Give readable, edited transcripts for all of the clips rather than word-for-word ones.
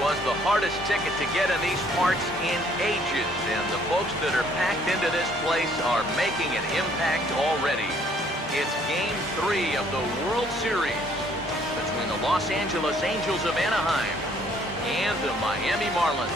was the hardest ticket to get in these parts in ages, and the folks that are packed into this place are making an impact already. It's Game 3 of the World Series between the Los Angeles Angels of Anaheim and the Miami Marlins.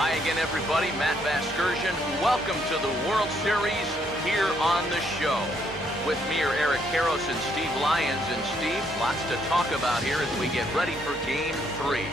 Hi again, everybody. Matt Vasgersian. Welcome to the World Series here on the show. With me are Eric Karros and Steve Lyons. And Steve, lots to talk about here as we get ready for Game 3.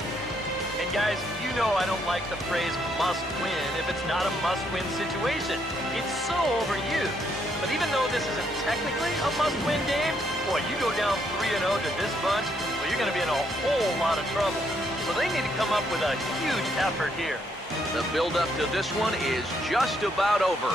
And guys, you know I don't like the phrase must win if it's not a must-win situation. It's so overused. But even though this isn't technically a must-win game, boy, you go down 3-0 to this bunch, well, you're going to be in a whole lot of trouble. So they need to come up with a huge effort here. The build-up to this one is just about over.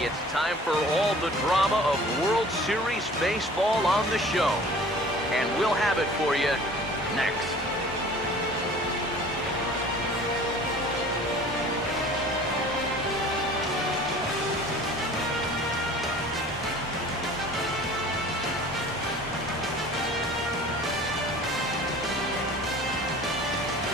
It's time for all the drama of World Series baseball on the show. And we'll have it for you next.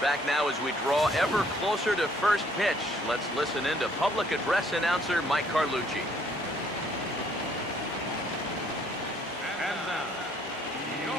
Back now as we draw ever closer to first pitch. Let's listen in to public address announcer Mike Carlucci. And now,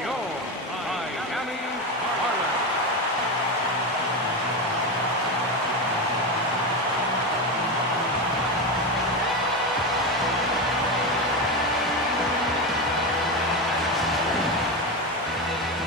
your Miami Marlins.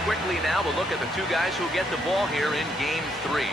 Quickly now, we'll look at the two guys who get the ball here in Game 3.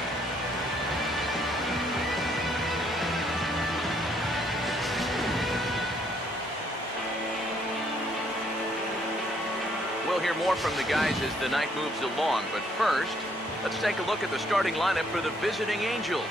We'll hear more from the guys as the night moves along, but first, let's take a look at the starting lineup for the visiting Angels,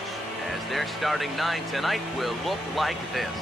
as their starting 9 tonight will look like this.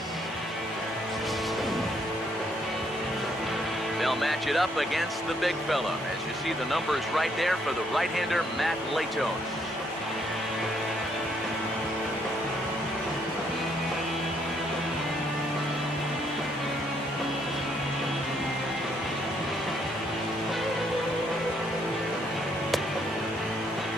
They'll match it up against the big fella, as you see the numbers right there for the right-hander Matt Latos.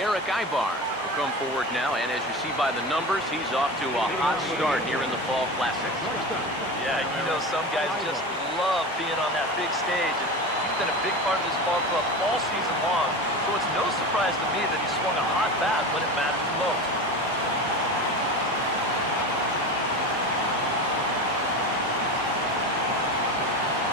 Eric Ibar will come forward now, and as you see by the numbers, he's off to a hot start here in the Fall Classic. Yeah, you know some guys just love being on that big stage, and he's been a big part of this ball club all season long, so it's no surprise to me that he swung a hot bat when it mattered the most.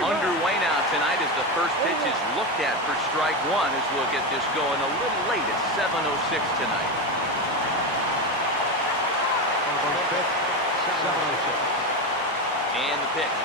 Underway now tonight as the first pitch is looked at for strike one, as we'll get this going a little late at 7:06 tonight. And the pitch.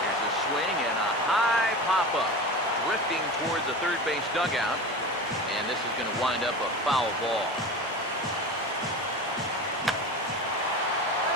Here's a swing and a high pop-up, drifting towards the third base dugout, and this is going to wind up a foul ball.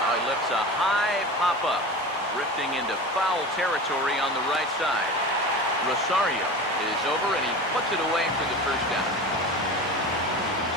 Now he lifts a high pop-up, drifting into foul territory on the right side. Rosario is over, and he puts it away for the first down.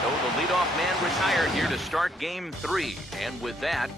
So the leadoff man retired here to start Game 3. And with that,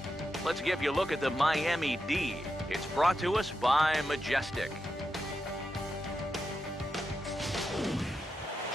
let's give you a look at the Miami D. It's brought to us by Majestic.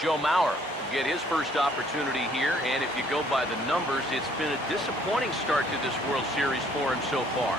Joe Mauer get his first opportunity here, and if you go by the numbers, it's been a disappointing start to this World Series for him so far.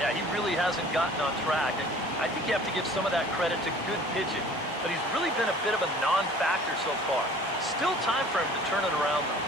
Yeah, he really hasn't gotten on track. And I think you have to give some of that credit to good pitching, but he's really been a bit of a non-factor so far. Still time for him to turn it around, though.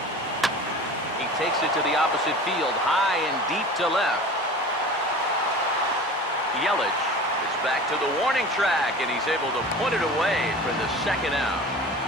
He takes it to the opposite field, high and deep to left. Yelich is back to the warning track, and he's able to put it away for the second out.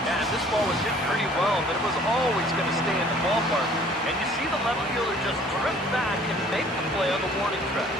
Yeah, and this ball was hit pretty well, but it was always going to stay in the ballpark. And you see the left fielder just drift back and make the play on the warning track.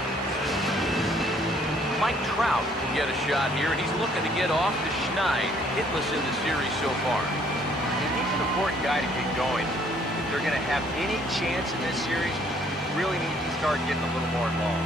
Mike Trout will get a shot here, and he's looking to get off to Schneid, hitless in the series so far. And he's an important guy to get going. If they're going to have any chance in this series, you really need to start getting a little more involved.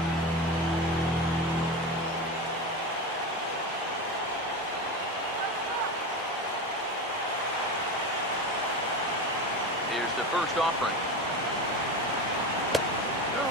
Here's the first offering.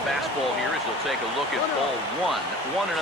Fastball here as he'll take a look at ball 1-0.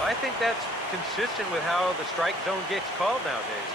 I think that's consistent with how the strike zone gets called nowadays.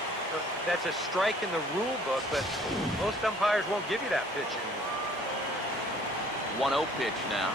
That's a strike in the rule book, but most umpires won't give you that pitch anymore. 1-0 pitch now.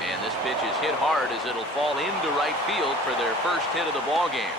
And this pitch is hit hard as it'll fall into right field for their first hit of the ball game.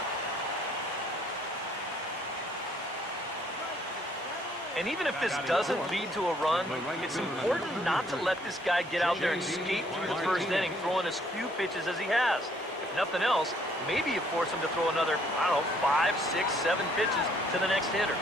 And even if this doesn't lead to a run, it's important not to let this guy get out there and skate through the first inning, throwing as few pitches as he has. If nothing else, maybe you force him to throw another, I don't know, 5, 6, 7 pitches to the next hitter.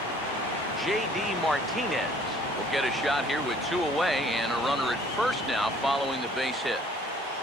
J.D. Martinez will get a shot here with 2 away and a runner at first now following the base hit.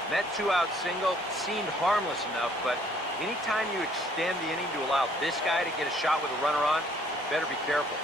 That 2-out single seemed harmless enough, but anytime you extend the inning to allow this guy to get a shot with a runner on, you better be careful.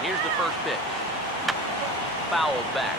Here's the first pitch. Fouled back.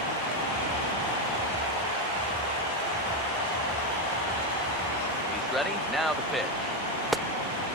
He's ready. Now the pitch.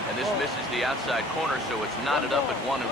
And this misses the outside corner, so it's knotted up at 1-1.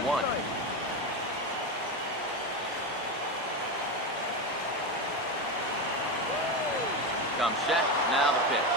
Comes set. Now the pitch.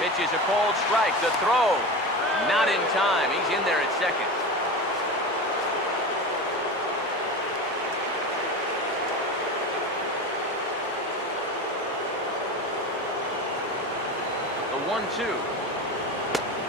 Pitch is a cold strike. The throw. Not in time. He's in there at second. The 1-2.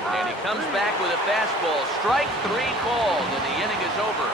And he comes back with a fastball. Strike 3 called, and the inning is over.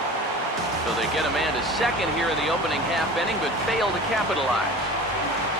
So they get a man to second here in the opening half inning, but fail to capitalize.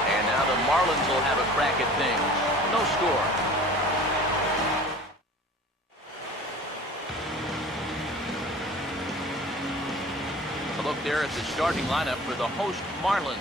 And now the Marlins will have a crack at things. No score. A look there at the starting lineup for the host Marlins.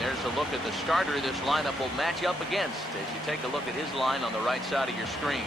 There's a look at the starter this lineup will match up against as you take a look at his line on the right side of your screen.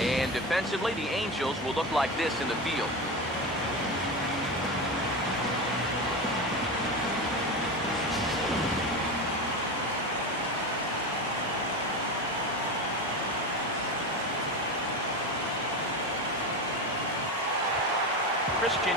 And defensively, the Angels will look like this in the field.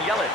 Yelich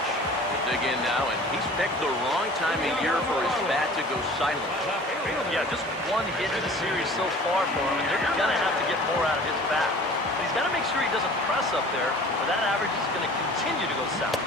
will dig in now, and he's picked the wrong time of year for his bat to go silent. Yeah, just 1 hit in the series so far for him, and they're going to have to get more out of his bat. But he's got to make sure he doesn't press up there, or that average is going to continue to go south.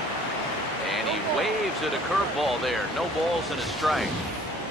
And he waves at a curveball there. No balls and a strike.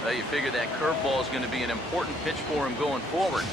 Well, you figure that curveball is going to be an important pitch for him going forward.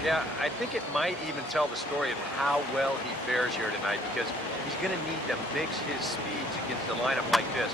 Yeah, I think it might even tell the story of how well he fares here tonight, because he's going to need to mix his speeds against a lineup like this.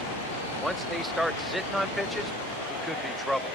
Once they start sitting on pitches, he could be trouble.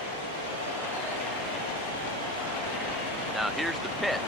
Now here's the pitch.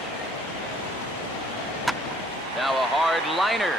Now a hard liner.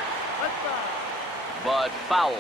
But foul.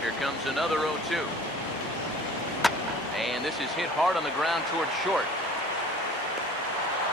Here comes another 0-2. And this is hit hard on the ground towards short.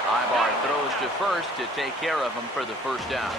Ibar throws to first to take care of him for the first down.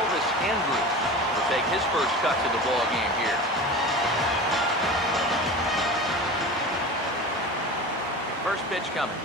Elvis Andrews will take his first cut to the ball game here. First pitch coming.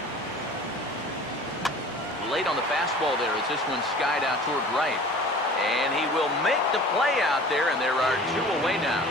Late on the fastball there as this one skied out toward right. And he will make the play out there, and there are 2 away now.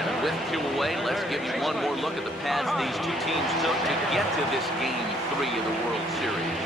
And with 2 away, let's give you one more look at the paths these two teams took to get to this Game 3 of the World Series.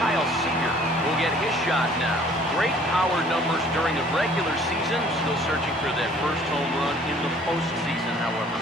Kyle Seager will get his shot now. Great power numbers during the regular season. Still searching for that first home run in the postseason, however.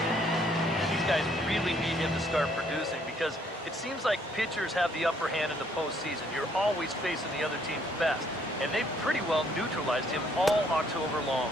These guys really need him to start producing because it seems like pitchers have the upper hand in the postseason. You're always facing the other team's best, and they've pretty well neutralized him all October long.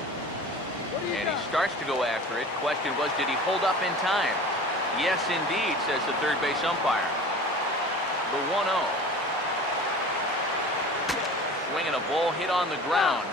And he starts to go after it. Question was, did he hold up in time? Yes, indeed, says the third base umpire. The 1-0. Swinging a ball hit on the ground,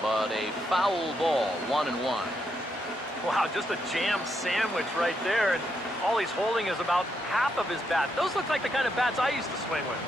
but a foul ball, 1-1. Wow, just a jam sandwich right there, and all he's holding is about half of his bat. Those look like the kind of bats I used to swing with.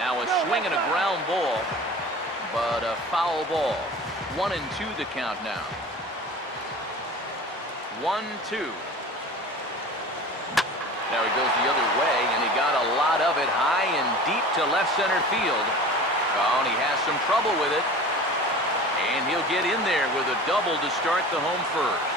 Now a swing and a ground ball, but a foul ball. 1-2 the count now. 1-2. Now he goes the other way, and he got a lot of it high and deep to left center field. Oh, and he has some trouble with it. And he'll get in there with a double to start the home first.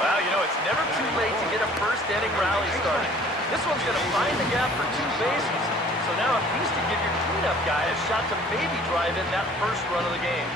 Well, you know, it's never too late to get a first-inning rally started. This one's going to find the gap for 2 bases. So now at least to give your cleanup guy a shot to maybe drive in that first run of the game.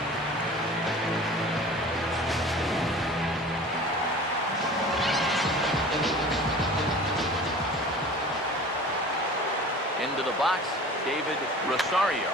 Into the box, David Rosario,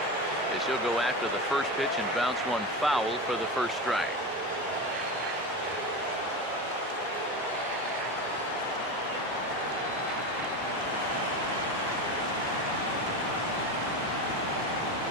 as he'll go after the first pitch and bounce one foul for the first strike.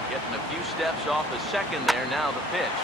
Getting a few steps off the second there, now the pitch.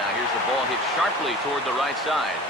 Now here's the ball hit sharply toward the right side.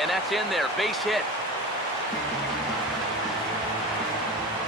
And that's in there, base hit.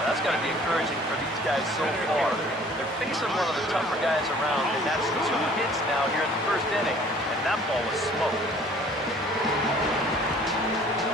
That's got to be encouraging for these guys so far. They're facing one of the tougher guys around, and that's 2 hits now here in the first inning, and that ball was smoked.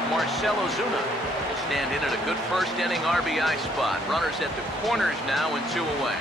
Marcell Ozuna will stand in at a good first inning RBI spot. Runners at the corners now and 2 away.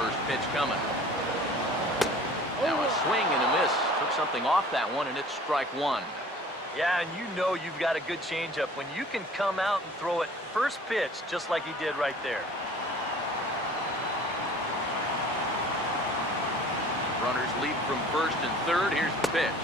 First pitch coming. Now a swing and a miss. Took something off that one, and it's strike 1. Yeah, and you know you've got a good changeup when you can come out and throw it first pitch just like he did right there. Runners lead from first and third. Here's the pitch.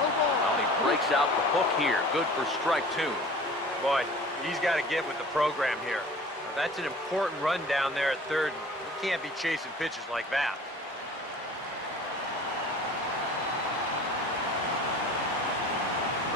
Well, he breaks out the hook here. Good for strike 2. Boy, he's got to get with the program here. That's an important run down there at third. You can't be chasing pitches like that.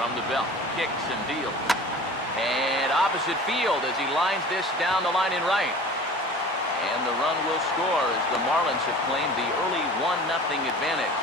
From the belt, kicks and deals. And opposite field as he lines this down the line in right. And the run will score as the Marlins have claimed the early 1-0 advantage.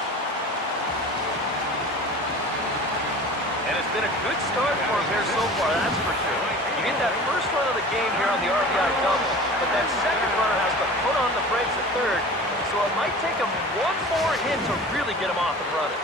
And it's been a good start for him here so far, that's for sure. You get that first run of the game here on the RBI double, but that second runner has to put on the brakes at third, so it might take him one more hit to really get him off and running.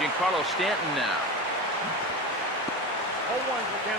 Giancarlo Stanton now.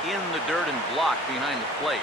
In the dirt and blocked behind the plate.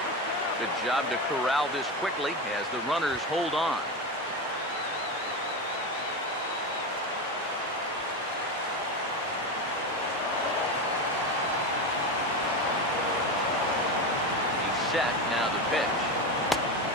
Good job to corral this quickly as the runners hold on. He's set, now the pitch.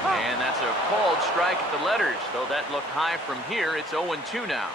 And that's a called strike at the letters. Though that looked high from here, it's 0-2 now.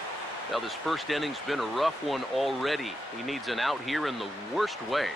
Well, this first inning's been a rough one already. He needs an out here in the worst way.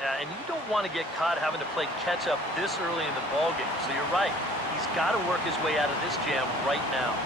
Yeah, and you don't want to get caught having to play catch-up this early in the ballgame. So you're right. He's got to work his way out of this jam right now.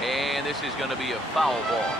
And this is going to be a foul ball.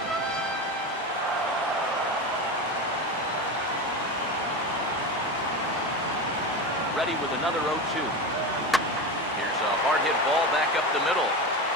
ready with another 0-2. Here's a hard-hit ball back up the middle.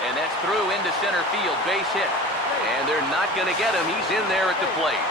And that's through into center field, base hit. And they're not going to get him. He's in there at the plate.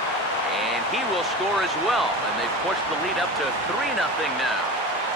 And he will score as well. And they've pushed the lead up to 3-0 now.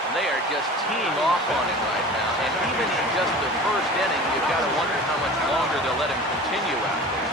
And they are just teeing off on him right now. And even in just the first inning, you've got to wonder how much longer they'll let him continue out there.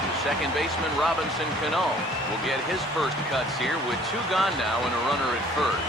The second baseman, Robinson Cano, will get his first cuts here with 2 gone now and a runner at first.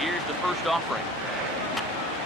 Here's the first offering.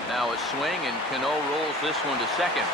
Now a swing, and Cano rolls this one to second.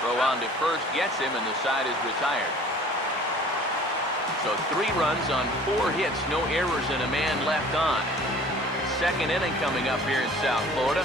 Throw on to first gets him, and the side is retired. So 3 runs on 4 hits, no errors, and a man left on. Second inning coming up here in South Florida.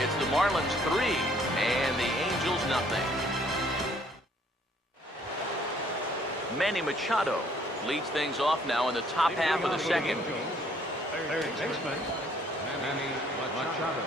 It's the Marlins 3 and the Angels nothing. Manny Machado leads things off now in the top half of the second. Third baseman, Manny Machado.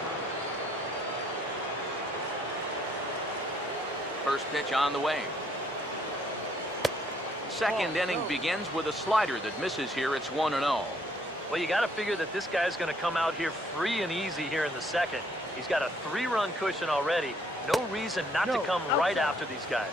First pitch on the way. Second inning begins with a slider that misses here. It's 1-0. Well, you got to figure that this guy's going to come out here free and easy here in the second. He's got a 3-run cushion already. No reason not to come right after these guys.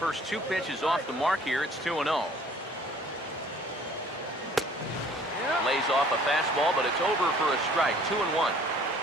First 2 pitches off the mark here. It's 2-0. Lays off a fastball, but it's over for a strike. 2-1.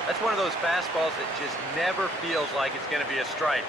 That's one of those fastballs that just never feels like it's going to be a strike.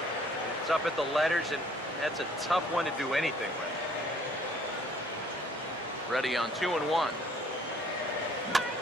It's up at the letters, and that's a tough one to do anything with. Ready on 2-1.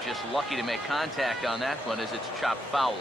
Just lucky to make contact on that one as it's chopped foul.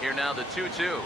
Here now the 2-2.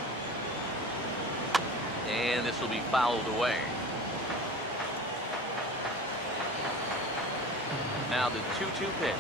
And this will be fouled away. Now the 2-2 pitch.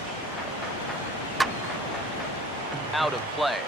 Out of play.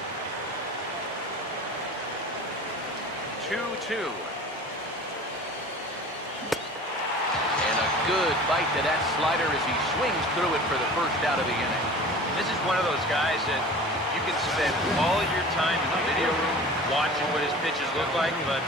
2-2. And a good bite to that slider as he swings through it for the first out of the inning. This is one of those guys that you can spend all your time in the video room watching what his pitches look like, but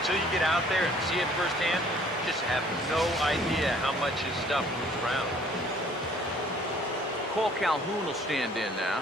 until you get out there and see it firsthand, you just have no idea how much his stuff moves around. Cole Calhoun will stand in now.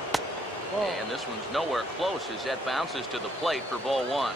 And this one's nowhere close as that bounces to the plate for ball 1.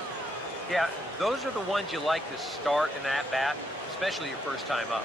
Yeah, those are the ones you like to start in that bat, especially your first time up.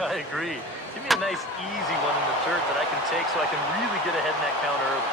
I agree. Give me a nice, easy one in the dirt that I can take so I can really get ahead in that count early.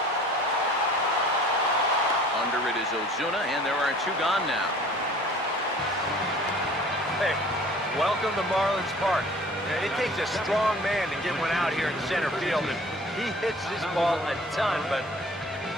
Under it is Ozuna, and there are 2 gone now. Hey, welcome to Marlins Park. It takes a strong man to get one out here in center field, and he hits this ball a ton, but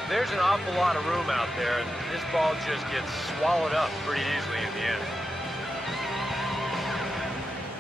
there's an awful lot of room out there, and this ball just gets swallowed up pretty easily in the end.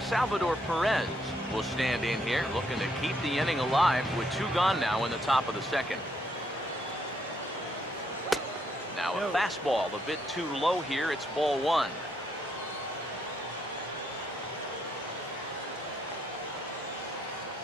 Salvador Perez will stand in here, looking to keep the inning alive with 2 gone now in the top of the second. Now a fastball a bit too low here. It's ball 1.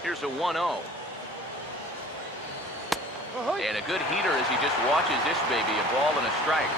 Here's a 1-0. And a good heater as he just watches this baby, a ball and a strike.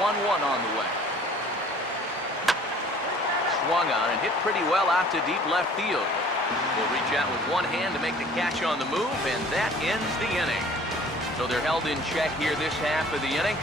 One on the way. Swung on and hit pretty well out to deep left field. Will reach out with one hand to make the catch on the move, and that ends the inning. So they're held in check here this half of the inning.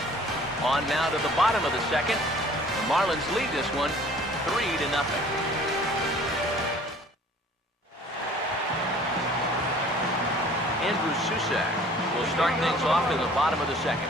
On now to the bottom of the second. The Marlins lead this one 3-0. Andrew Susak will start things off in the bottom of the second.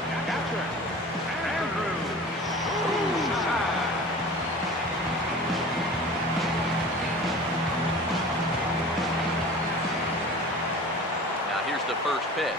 Now here's the first pitch.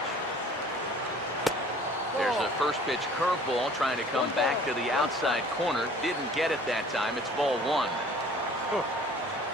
There's the first pitch curveball trying to come back to the outside corner. Didn't get it that time. It's ball 1.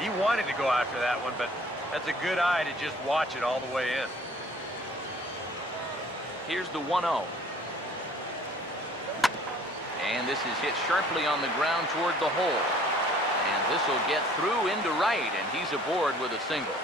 He wanted to go after that one, but that's a good eye to just watch it all the way in. Here's the 1-0. And this is hit sharply on the ground toward the hole. And this will get through into right, and he's aboard with a single.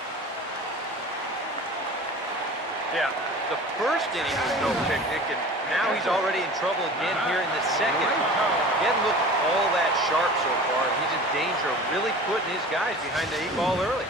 Yeah, the first inning was no picnic, and now he's already in trouble again here in the second. He hasn't looked all that sharp so far, and he's in danger of really putting his guys behind the 8 ball early.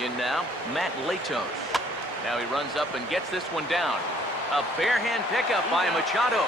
In now, Matt Latos. Now he runs up and gets this one down. A bare-hand pickup by Machado.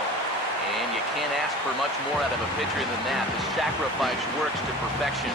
And you can't ask for much more out of a pitcher than that. The sacrifice works to perfection.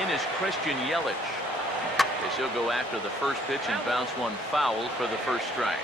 In is Christian Yelich. As he'll go after the first pitch and bounce one foul for the first strike.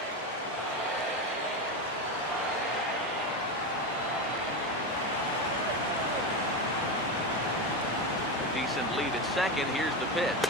A decent lead at second. Here's the pitch.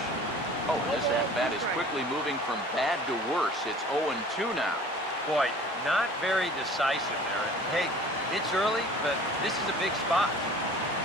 Oh, this at-bat is quickly moving from bad to worse. It's 0-2 now. Boy, not very decisive there. And hey, it's early, but this is a big spot.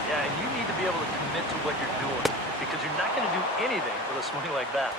Yeah, and you need to be able to commit to what you're doing, because you're not going to do anything with a swing like that.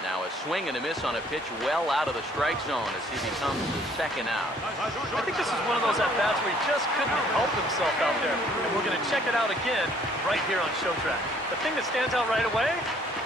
Now a swing and a miss on a pitch well out of the strike zone as he becomes the second out. I think this is one of those at-bats where he just couldn't help himself out there. And we're going to check it out again right here on Showtrack. The thing that stands out right away,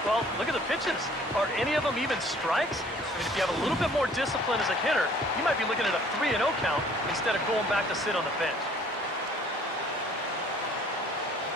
well, look at the pitches. Are any of them even strikes? I mean, if you have a little bit more discipline as a hitter, you might be looking at a 3-0 count instead of going back to sit on the bench.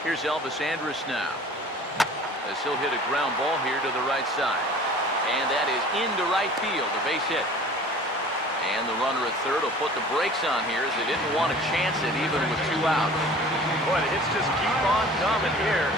Here's Elvis Andrus now, as he'll hit a ground ball here to the right side. And that is into right field, a base hit. And the runner at third will put the brakes on here as they didn't want to chance it even with 2 outs. Boy, the hits just keep on coming here.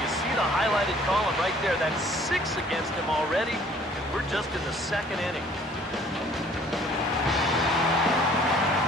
You see the highlighted column right there. That's 6 against him already, and we're just in the second inning.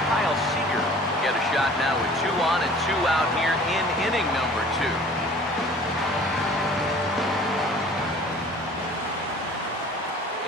Kyle Seager get a shot now with 2 on and 2 out here in inning number 2.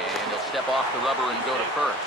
And he'll step off the rubber and go to first.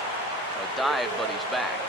A dive, but he's back.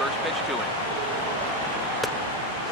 First pitch to him.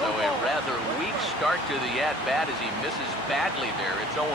So a rather weak start to the at-bat as he misses badly there. It's 0-1.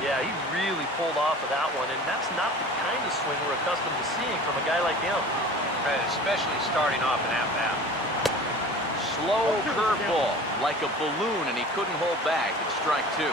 Yeah, he really pulled off of that one, and that's not the kind of swing we're accustomed to seeing from a guy like him. And especially starting off an at-bat. Slow curveball, like a balloon, and he couldn't hold back. It's strike 2.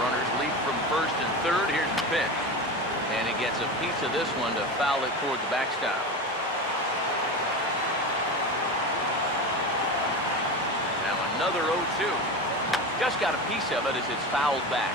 Runners leap from first and third. Here's the pitch. And he gets a piece of this one to foul it toward the backstop. Now another 0-2. Just got a piece of it as it's fouled back.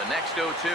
The next 0-2.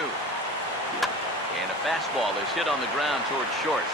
And a fastball is hit on the ground towards short.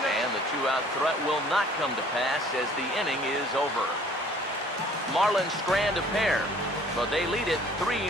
And the 2-out threat will not come to pass as the inning is over. Marlins strand a pair, but they lead it 3-0.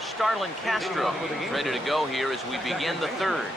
Starlin Castro ready to go here as we begin the third.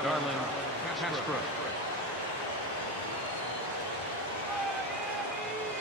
Starlin Castro.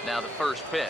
Now the first pitch.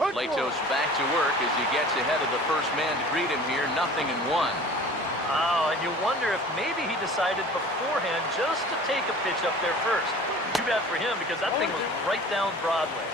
Latos back to work as he gets ahead of the first man to greet him here. 0-1. Oh, and you wonder if maybe he decided beforehand just to take a pitch up there first. Too bad for him, because that thing was right down Broadway.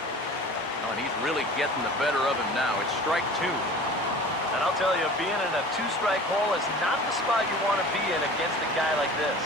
Oh, and he's really getting the better of him now. It's strike 2. And I'll tell you, being in a 2-strike hole is not the spot you want to be in against a guy like this.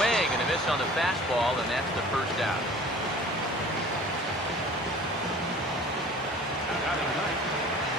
Swing and a miss on the fastball, and that's the first out.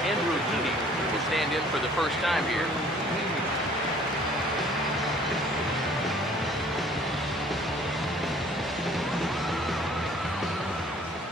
Andrew Heaney will stand in for the first time here.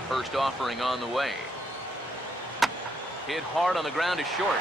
First offering on the way. Hit hard on the ground to short.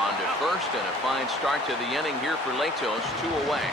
On to first, and a fine start to the inning here for Latos. 2 away.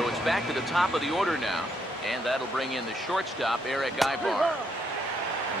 So it's back to the top of the order now, and that'll bring in the shortstop, Eric Ibar.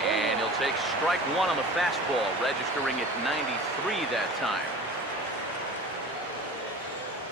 And he'll take strike one on the fastball, registering at 93 that time.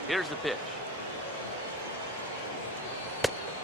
Here's the pitch.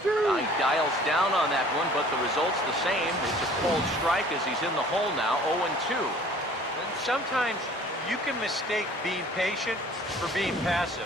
He dials down on that one, but the result's the same. It's a called strike as he's in the hole now, 0-2. And sometimes you can mistake being patient for being passive.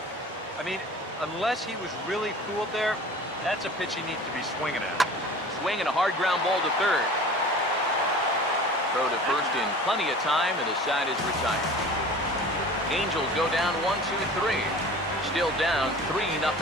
I mean, unless he was really fooled there, that's a pitch he needs to be swinging at. Swing and a hard ground ball to third. Throw to first in plenty of time, and the side is retired. Angels go down 1-2-3. Still down 3-0.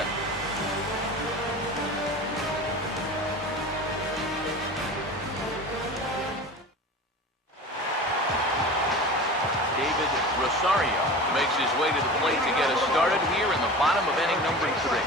Rosario makes his way to the plate to get us started here in the bottom of inning number 3.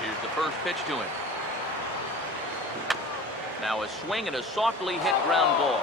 Here's the first pitch to him. Now a swing and a softly hit ground ball.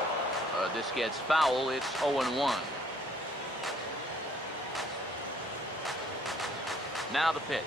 This gets foul. It's 0-1. Now the pitch.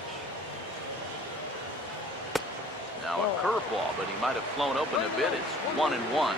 Now a curveball, but he might have flown open a bit. It's 1-1.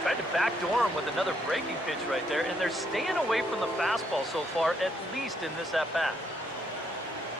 Tried to backdoor him with another breaking pitch right there, and they're staying away from the fastball so far, at least in this at-bat.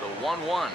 The 1-1.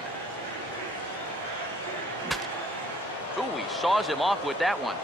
Ooh, he saws him off with that one.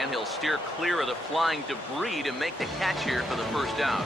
And he'll steer clear of the flying debris to make the catch here for the first out.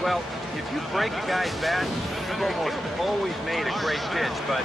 Well, if you break a guy's bat, you've almost always made a great pitch, but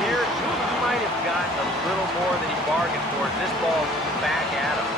here he might have gotten a little more than he bargained for. This ball's back at him,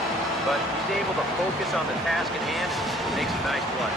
but he's able to focus on the task at hand and makes a nice play.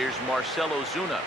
Here's Marcelo Zuna.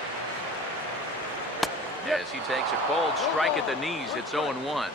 As he takes a cold strike at the knees, it's 0-1.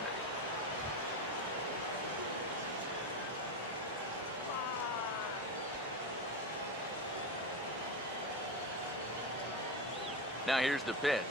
Now here's the pitch.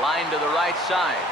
Line to the right side,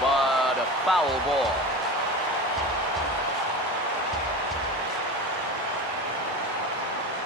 but a foul ball.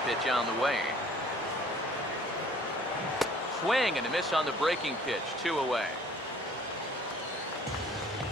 Pitch on the way. Swing and a miss on the breaking pitch, 2 away.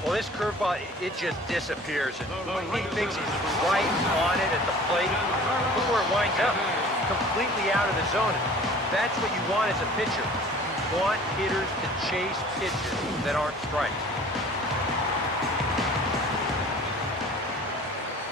Well, this curveball, it just disappears, and he thinks he's right on it at the plate. Look where it winds up. Completely out of the zone. That's what you want as a pitcher. You want hitters to chase pitches that aren't strikes.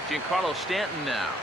Giancarlo Stanton now.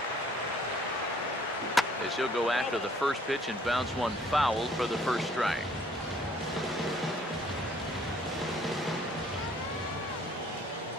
As he'll go after the first pitch and bounce one foul for the first strike.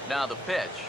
Now the pitch.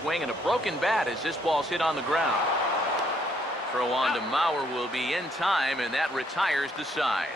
Swing and a broken bat as this ball's hit on the ground. Throw on to Mauer will be in time, and that retires the side.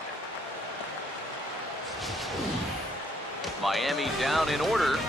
Miami down in order.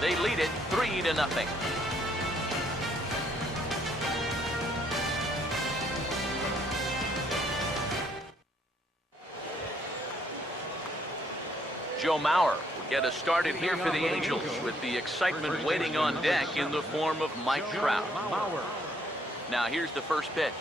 They lead it 3-0. Joe Mauer will get us started here for the Angels with the excitement waiting on deck in the form of Mike Trout. Now here's the first pitch.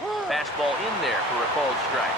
Fastball in there for a called strike.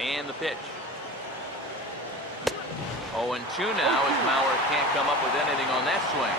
And the pitch. 0-2 now as Mauer can't come up with anything on that swing.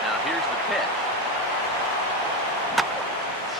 Now here's the pitch.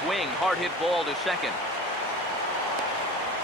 Swing, hard hit ball to second.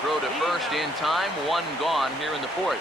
Throw to first in time, one gone here in the fourth.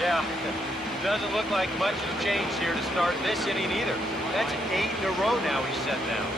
Yeah, it doesn't look like much has changed here to start this inning either. That's 8 in a row now he's set down.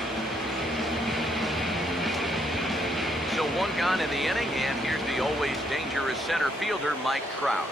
So one gone in the inning, and here's the always dangerous center fielder, Mike Trout.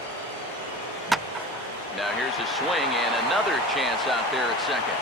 Now here's a swing and another chance out there at second.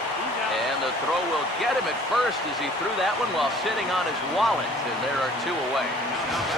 And the The throw will get him at first as he threw that one while sitting on his wallet, and there are 2 away.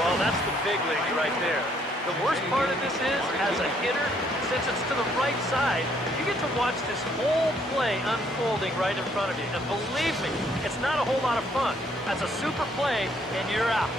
Well, that's the big league right there. The worst part of this is, as a hitter, since it's to the right side, you get to watch this whole play unfolding right in front of you. And believe me, it's not a whole lot of fun. That's a super play, and you're out.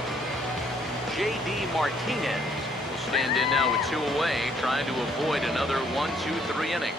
J.D. Martinez will stand in now with 2 away, trying to avoid another 1-2-3 inning.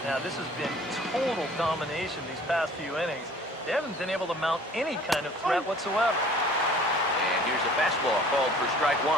Now, this has been total domination these past few innings. They haven't been able to mount any kind of threat whatsoever. And here's a fastball called for strike 1.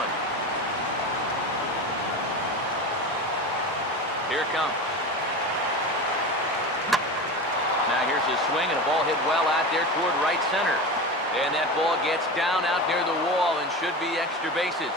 Here it comes. Now here's a swing and a ball hit well out there toward right center. And that ball gets down out near the wall and should be extra bases.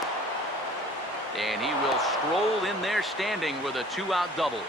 And he will stroll in there standing with a 2-out double.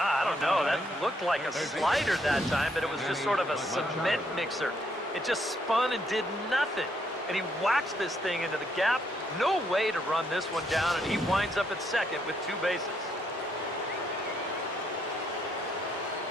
I don't know. That looked like a slider that time, but it was just sort of a cement mixer. It just spun and did nothing. And he whacks this thing into the gap. No way to run this one down, and he winds up at second with 2 bases.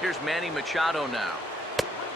Here's Manny Machado now.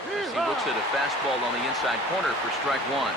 He looks at a fastball on the inside corner for strike 1.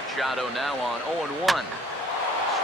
Machado now on 0-1.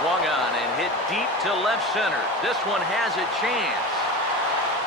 Swung on and hit deep to left center. This one has a chance.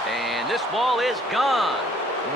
And this ball is gone.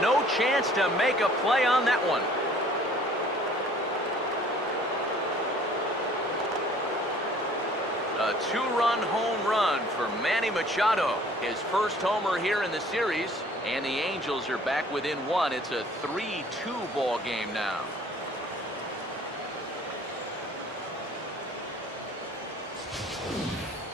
No chance to make a play on that one. A 2-run home run for Manny Machado. His first homer here in the series. And the Angels are back within 1. It's a 3-2 ball game now.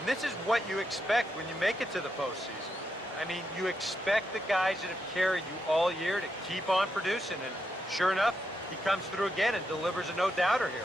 And this is what you expect when you make it to the postseason. I mean, you expect the guys that have carried you all year to keep on producing, and sure enough, he comes through again and delivers a no-doubter here.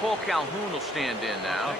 Cole Calhoun will stand in now.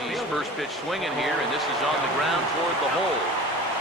He's first pitch swinging here, and this is on the ground toward the hole.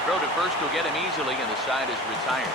Throw to first will get him easily, and the side is retired.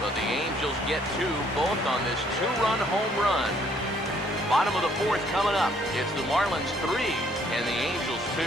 But the Angels get 2, both on this 2-run home run. Bottom of the 4th coming up. It's the Marlins 3 and the Angels 2.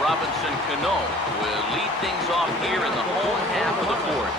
Robinson Cano will lead things off here in the home half of the 4th.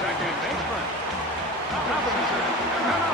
Second baseman, Robinson Cano.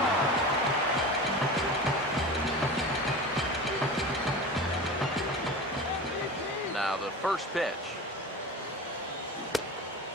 Now the first pitch.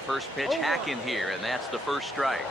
First pitch hack in here, and that's the first strike.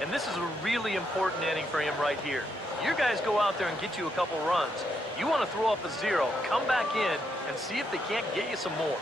And this is a really important inning for him right here. Your guys go out there and get you a couple runs. You want to throw up a 0, come back in, and see if they can't get you some more.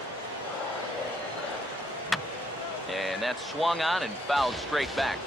And that's swung on and fouled straight back.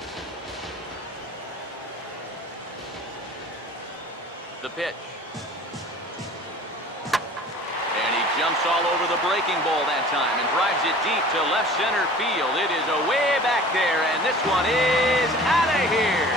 The pitch. And he jumps all over the breaking ball that time and drives it deep to left center field. It is away back there, and this one is out of here.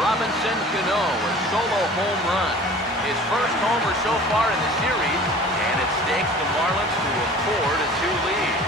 Robinson Cano, a solo home run. His first homer so far in the series, and it stakes the Marlins to a 4-2 lead.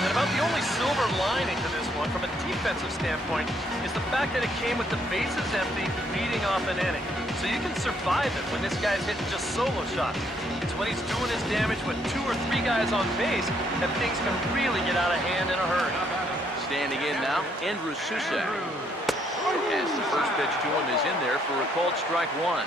And about the only silver lining to this one from a defensive standpoint is the fact that it came with the bases empty, leading off an inning. So you can survive it when this guy's hitting just solo shots. It's when he's doing his damage with 2 or 3 guys on base that things can really get out of hand in a hurry. Standing in now, Andrew Susak. As the first pitch to him is in there for a called strike 1.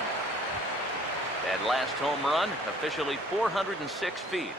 That last home run, officially 406 feet.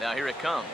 Now here it comes.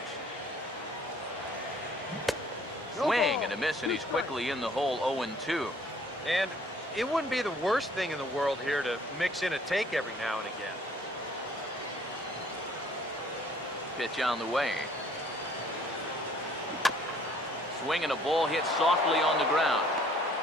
Swing and a miss, and he's quickly in the hole 0-2. And it wouldn't be the worst thing in the world here to mix in a take every now and again. Pitch on the way. Swing and a ball hit softly on the ground.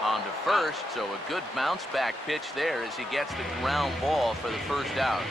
On to first, so a good bounce back pitch there as he gets the ground ball for the first out.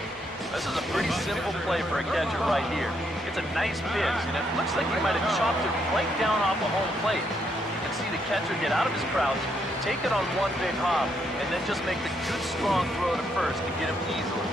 This is a pretty simple play for a catcher right here. It's a nice pitch, and it looks like he might have chopped it right down off a home plate. You can see the catcher get out of his crouch, take it on one big hop, and then just make the good strong throw to first to get him easily.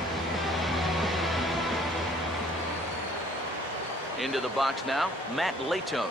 Into the box now, Matt Latos.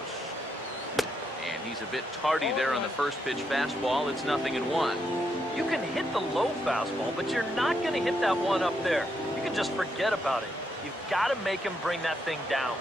And he's a bit tardy there on the first pitch fastball. It's 0-1. You can hit the low fastball, but you're not going to hit that one up there. You can just forget about it. You've got to make him bring that thing down.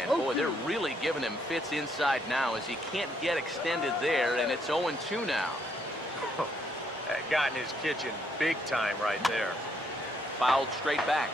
And boy, they're really giving him fits inside now as he can't get extended there, and it's 0-2 now. That got in his kitchen big time right there. Fouled straight back.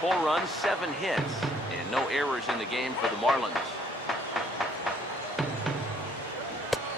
4 runs, 7 hits, and no errors in the game for the Marlins.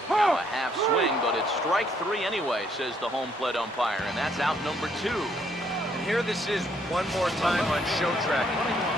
Now a half swing, but it's strike 3 anyway, says the home plate umpire, and that's out number 2. And here this is one more time on show track.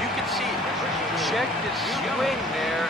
You can see, check his swing there,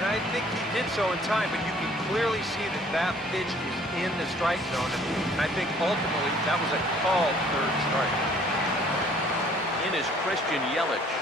and I think he did so in time, but you can clearly see that that pitch is in the strike zone, and I think ultimately that was a called third strike. In is Christian Yelich.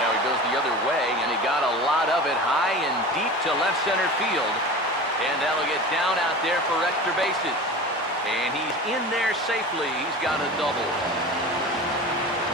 Now he goes the other way, and he got a lot of it high and deep to left center field. And that'll get down out there for extra bases. And he's in there safely. He's got a double.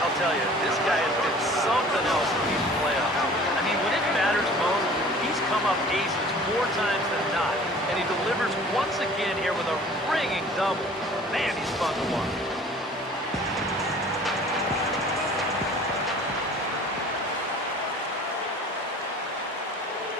I'll tell you, this guy has been something else in these playoffs. I mean, when it matters most, he's come up aces 4 times than not. And he delivers once again here with a ringing double. Man, he's fun to watch.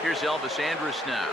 Here's Elvis Andrus now.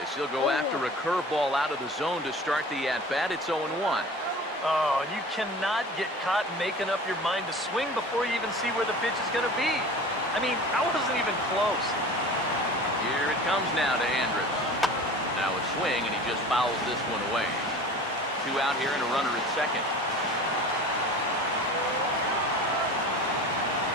As he'll go after a curveball out of the zone to start the at-bat. It's 0-1. Oh, and you cannot get caught making up your mind to swing before you even see where the pitch is going to be. I mean, that wasn't even close. Here it comes now to Andrus. Now a swing, and he just fouls this one away. 2 out here and a runner at second.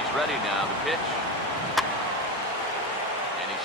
He's ready now. The pitch.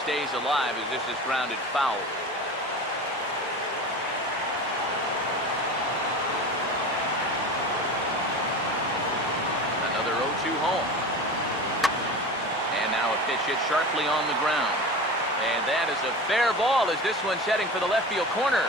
Stays alive as this is grounded foul. Another 0-2 home. And now a pitch hit sharply on the ground. And that is a fair ball as this one's heading for the left field corner.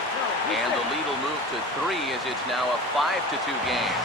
And the lead will move to 3 as it's now a 5-2 game.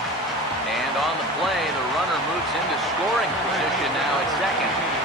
And on the play, the runner moves into scoring position now at second.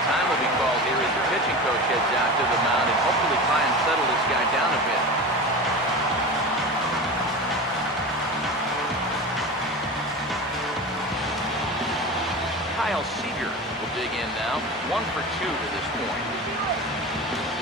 Time will be called here as the pitching coach heads out to the mound and hopefully try and settle this guy down a bit. Kyle Seager will dig in now. 1 for 2 to this point.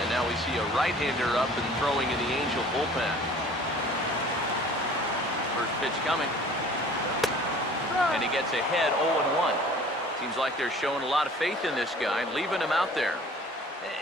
And now we see a right-hander up and throwing in the Angel bullpen. First pitch coming. And he gets ahead 0-1. Seems like they're showing a lot of faith in this guy, leaving him out there.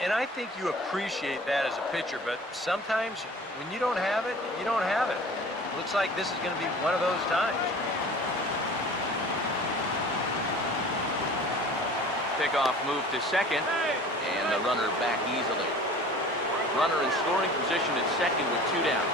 And I think you appreciate that as a pitcher, but sometimes when you don't have it, you don't have it. Looks like this is going to be one of those times. Pickoff move to second, and the runner back easily. Runner in scoring position at second with 2 down.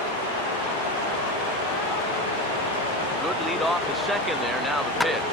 Good lead off to second there, now the pitch.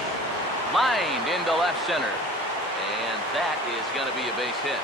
Lined into left center. And that is going to be a base hit.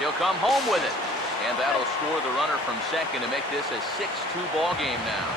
He'll come home with it. And that'll score the runner from second to make this a 6-2 ball game now.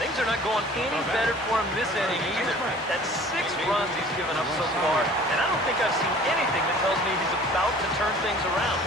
Things are not going any better for him this inning either. That's 6 runs he's given up so far. And I don't think I've seen anything that tells me he's about to turn things around.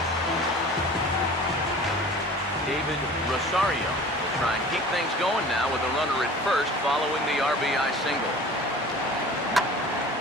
David Rosario will try and keep things going now with a runner at first following the RBI single.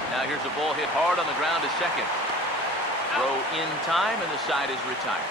Now here's a ball hit hard on the ground to second. Throw in time, and the side is retired.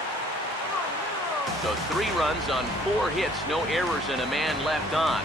So 3 runs on 4 hits, no errors, and a man left on.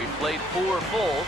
We played 4 full.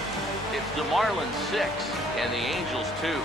It's the Marlins 6 and the Angels 2.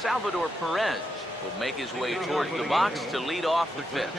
Salvador Perez will make his way towards the box to lead off the 5th.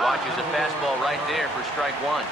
Watches a fastball right there for strike 1.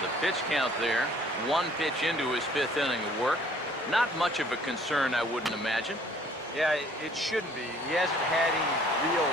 The pitch count there, One pitch into his 5th inning of work. Not much of a concern, I wouldn't imagine. Yeah, it shouldn't be. He hasn't had any real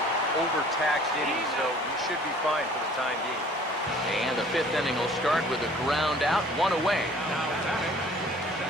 overtaxed innings, so he should be fine for the time being. And the 5th inning will start with a ground out, 1 away. Now batting,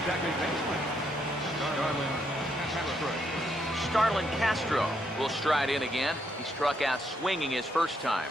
second baseman, Starlin Castro will stride in again. He struck out swinging his first time.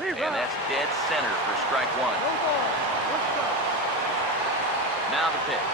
And that's dead center for strike 1. Now the pitch.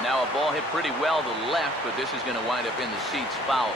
Now a ball hit pretty well to the left, but this is going to wind up in the seats foul.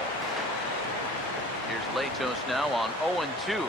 Here's Latos now on 0-2.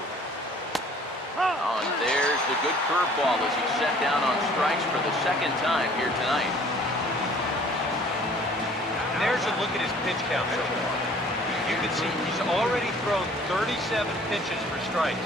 Oh, and there's the good curveball as he's set down on strikes for the 2nd time here tonight. There's a look at his pitch count so far. You can see he's already thrown 37 pitches for strikes.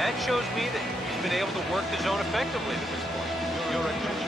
That shows me that he's been able to work the zone effectively at this point.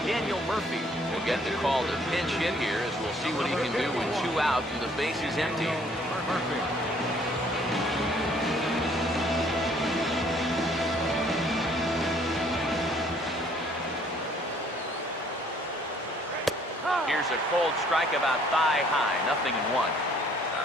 Daniel Murphy will get the call to pinch hit here as we'll see what he can do with 2 out and the base is empty. Here's a cold strike about thigh high, 0-1.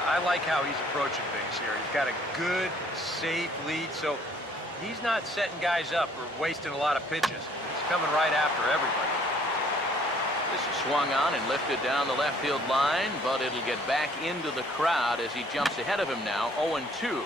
I like how he's approaching things here. He's got a good, safe lead, so he's not setting guys up or wasting a lot of pitches. He's coming right after everybody. This is swung on and lifted down the left field line, but it'll get back into the crowd as he jumps ahead of him now, 0-2.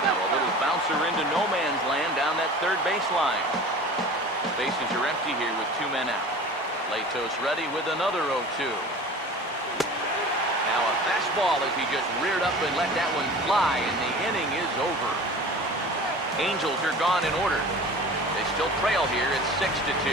Now a little bouncer into no man's land down that 3rd baseline. Bases are empty here with 2 men out. Latos ready with another 0-2. Now a fastball as he just reared up and let that one fly, and the inning is over. Angels are gone in order. They still trail here at 6-2.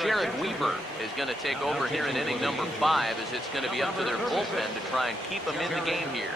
Jared Weaver is going to take over here in inning number 5 as it's going to be up to their bullpen to try and keep them in the game here.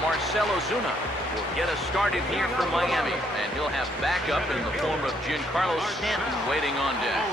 Marcell Ozuna will get us started here from Miami, and he'll have backup in the form of Giancarlo Stanton waiting on deck.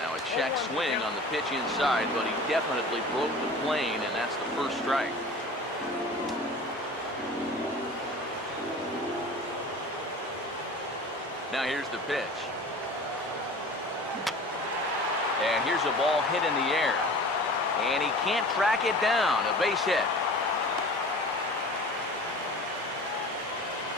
Now a check swing on the pitch inside, but he definitely broke the plane, and that's the 1st strike. Now here's the pitch. And here's a ball hit in the air. And he can't track it down. A base hit.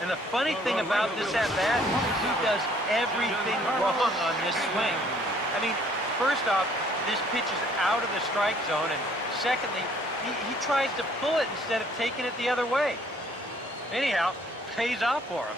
And the funny thing about this at-bat, he does everything wrong on this swing. I mean, first off, this pitch is out of the strike zone, and secondly, he tries to pull it instead of taking it the other way. Anyhow, pays off for him.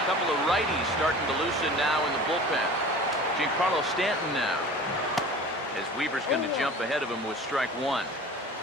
A couple of righties starting to loosen now in the bullpen. Giancarlo Stanton now, as Weaver's going to jump ahead of him with strike 1.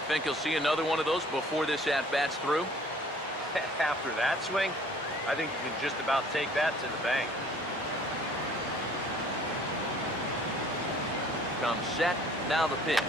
Think you'll see another one of those before this at-bat's through? After that swing, I think you can just about take that to the bank. Comes set, now the pitch.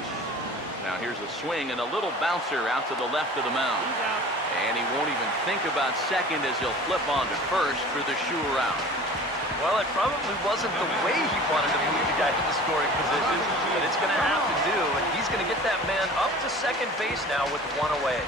Now here's a swing and a little bouncer out to the left of the mound. And he won't even think about second as he'll flip on to first for the sure out. Well, it probably wasn't the way he wanted to move the guy to the scoring position, but it's going to have to do, and he's going to get that man up to second base now with 1 away.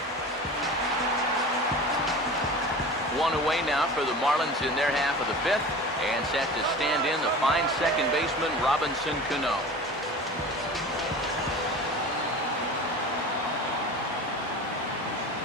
1 away now for the Marlins in their half of the 5th, and set to stand in the fine second baseman Robinson Cano.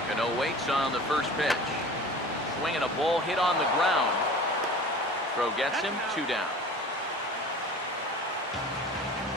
Cano waits on the first pitch. Swinging a ball hit on the ground. Throw gets him, 2 down.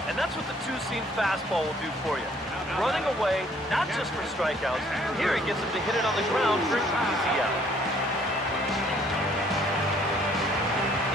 And that's what the two-seam fastball will do for you. Running away, not just for strikeouts. Here he gets him to hit it on the ground for an easy out.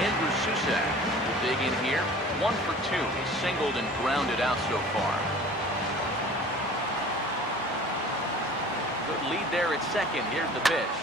Andrew Susak will dig in here. 1 for 2. He's singled and grounded out so far. Good lead there at second. Here's the pitch.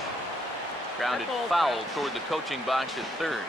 Grounded foul toward the coaching box at third.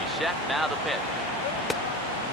He's set, now the pitch.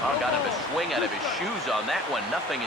Oh, got him to swing out of his shoes on that one. 0-2.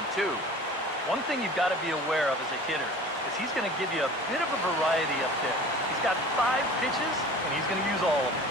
One thing you've got to be aware of as a hitter is he's going to give you a bit of a variety up there. He's got 5 pitches, and he's going to use all of them.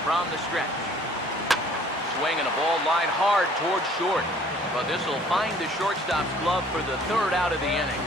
From the stretch. Swinging a ball line hard towards short. But this will find the shortstop's glove for the 3rd out of the inning.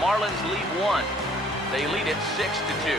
Marlins lead 1. They lead it 6-2.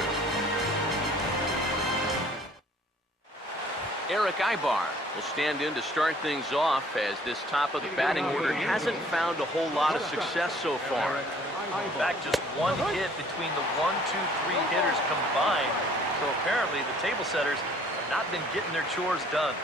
Eric Ibar will stand in to start things off as this top of the batting order hasn't found a whole lot of success so far. In fact, just 1 hit between the 1, 2, 3 hitters combined. So apparently the table setters have not been getting their chores done.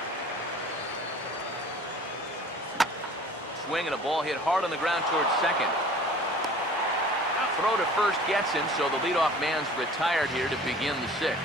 Swing and a ball hit hard on the ground towards second. Throw to first gets him, so the leadoff man's retired here to begin the 6th.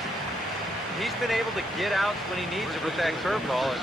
He's been able to get out when he needs it with that curveball, and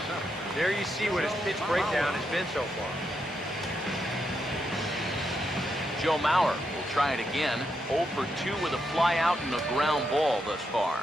there you see what his pitch breakdown has been so far. Joe Mauer will try it again. 0 for 2 with a fly out and a ground ball thus far.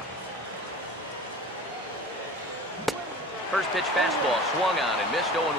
First pitch fastball swung on and missed 0-1.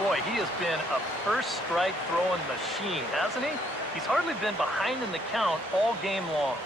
Boy, he has been a first strike throwing machine, hasn't he? He's hardly been behind in the count all game long.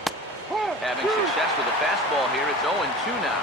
Having success with the fastball here, it's 0-2 now.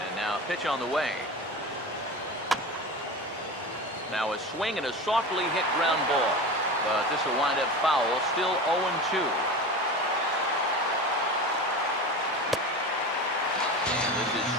And now a pitch on the way. Now a swing and a softly hit ground ball. But this will wind up foul, still 0-2.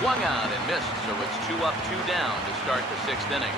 Swung on and missed, so it's 2 up, 2 down to start the 6th inning.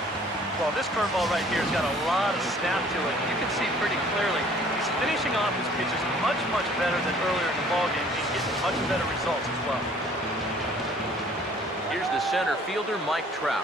Well, this curveball right here has got a lot of snap to it. You can see pretty clearly he's finishing off his pitches much, much better than earlier in the ballgame. He's getting much better results as well. Here's the center fielder, Mike Trout.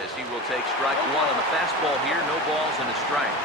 As he will take strike 1 on the fastball here, no balls and a strike.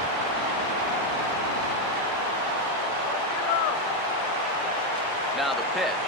Now the pitch.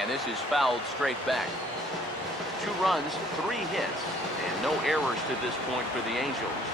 And this is fouled straight back. 2 runs, 3 hits, and no errors to this point for the Angels.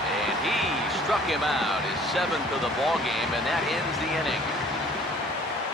And he struck him out, his 7th of the ball game, and that ends the inning.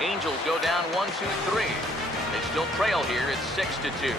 Angels go down 1-2-3. They still trail here. It's 6-2.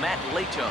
Matt Latos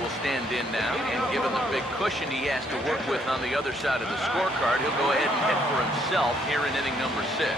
will stand in now, and given the big cushion he has to work with on the other side of the scorecard, he'll go ahead and head for himself here in inning number 6.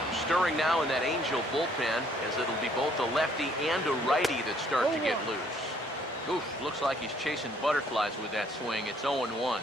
Some stirring now in that Angel bullpen, as it'll be both a lefty and a righty that start to get loose. Oof, looks like he's chasing butterflies with that swing. It's 0-1.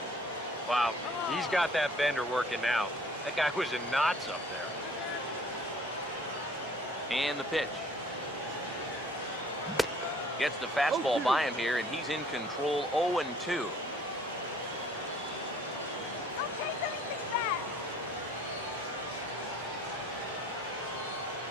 Wow, he's got that bender working now. That guy was in knots up there. And the pitch. Gets the fastball by him here, and he's in control. 0-2.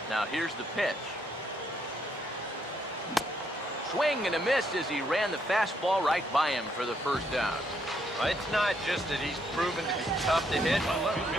Now here's the pitch. Swing and a miss as he ran the fastball right by him for the first out. It's not just that he's proven to be tough to hit.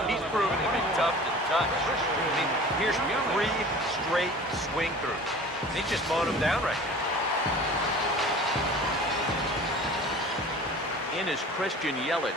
He's proven to be tough to touch. I mean, here's 3 straight swing throughs. And he just mowed him down right now. In is Christian Yelich.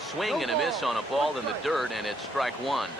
Swing and a miss on a ball in the dirt, and it's strike 1.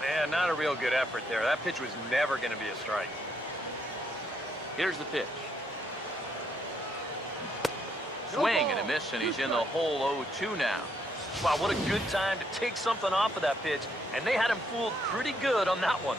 Man, not a real good effort there. That pitch was never going to be a strike. Here's the pitch. Swing and a miss, and he's in the hole. 0-2 now. Wow, what a good time to take something off of that pitch, and they had him fooled pretty good on that one.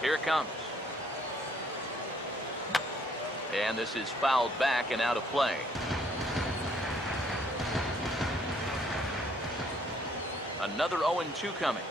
Here it comes. And this is fouled back and out of play. Another 0-2 coming.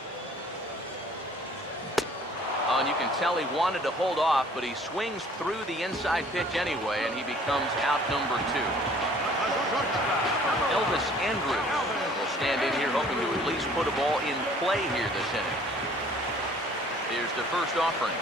Oh, and you can tell he wanted to hold off, but he swings through the inside pitch anyway, and he becomes out number 2. Elvis Andrus will stand in here hoping to at least put a ball in play here this inning. Here's the first offering.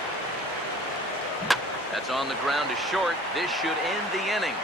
That's on the ground to short. This should end the inning.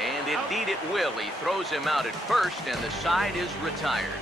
And indeed it will. He throws him out at first, and the side is retired.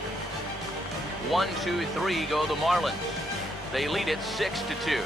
1, 2, 3 go the Marlins. They lead it 6-2.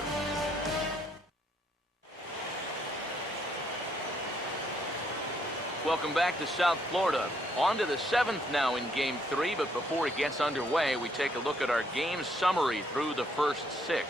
Welcome back to South Florida. On to the 7th now in Game 3, but before it gets underway, we take a look at our game summary through the first 6.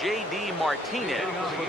J.D. Martinez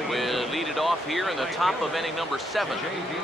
will lead it off here in the top of inning number 7. J.D.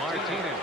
Martinez.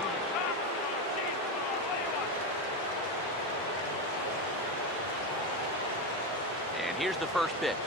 And here's the first pitch.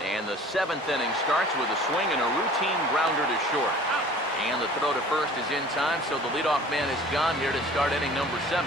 And the 7th inning starts with a swing and a routine grounder to short. And the throw to first is in time, so the leadoff man is gone here to start inning number 7.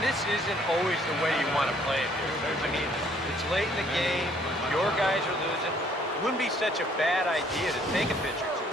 This isn't always the way you want to play it here. I mean, it's late in the game. Your guys are losing. It wouldn't be such a bad idea to take a pitch or two.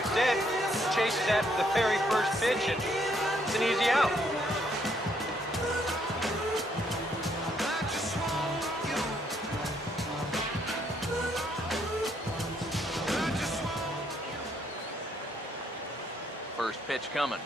Instead, chases after the very first pitch, and it's an easy out. First pitch coming.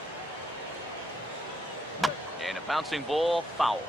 And a bouncing ball, foul.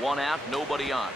One out, nobody on.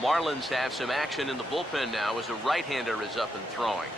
Marlins have some action in the bullpen now as a right-hander is up and throwing.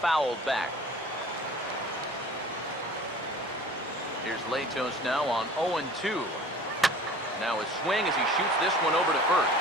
Fouled back. Here's Latos now on 0-2. Now a swing as he shoots this one over to first.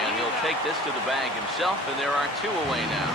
And he'll take this to the bag himself, and there are 2 away now.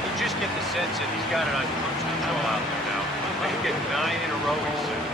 You just get the sense that he's got it on cruise control out there now. I can get 9 in a row, he said.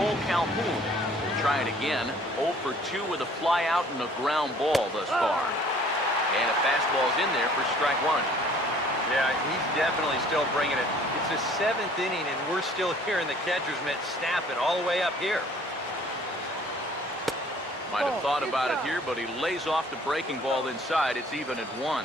Cole Calhoun will try it again. 0 for 2 with a fly out and a ground ball thus far. And a fastball's in there for strike 1. Yeah, he's definitely still bringing it. It's the 7th inning, and we're still hearing the catcher's mitt snapping all the way up here. Might have thought about it here, but he lays off the breaking ball inside. It's even at 1.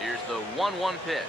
Here's the 1-1 pitch.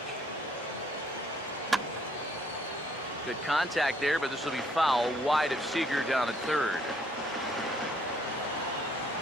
Good contact there, but this will be foul wide of Seager down at third.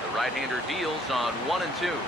The right-hander deals on 1-2.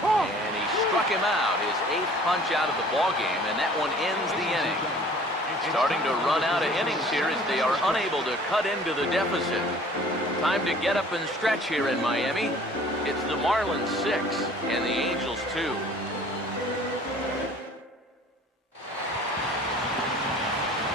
And he struck him out, his 8th punch out of the ballgame, and that one ends the inning. Starting to run out of innings here as they are unable to cut into the deficit. Time to get up and stretch here in Miami. It's the Marlins 6 and the Angels 2.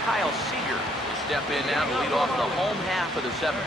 Kyle Seager will step in now to lead off the home half of the 7th.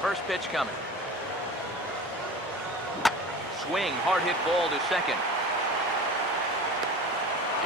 First pitch coming. Swing, hard hit ball to second.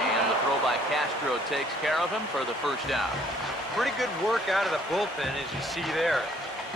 And the throw by Castro takes care of him for the first out. Pretty good work out of the bullpen, as you see there.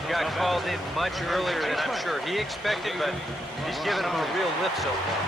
He got called in much earlier than I'm sure he expected, but he's given him a real lift so far.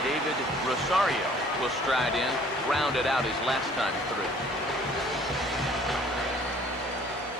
David Rosario will stride in, grounded out his last time through.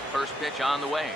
First pitch on the way.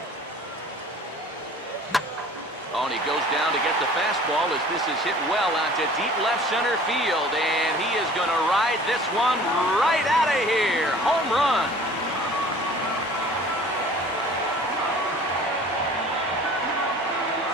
Oh, and he goes down to get the fastball as this is hit well out to deep left center field, and he is going to ride this one right out of here. Home run.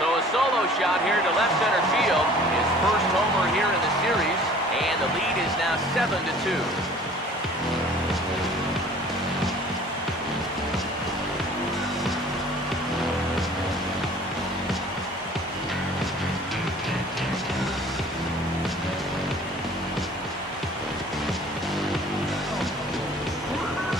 So a solo shot here to left center field. His first homer here in the series, and the lead is now 7-2.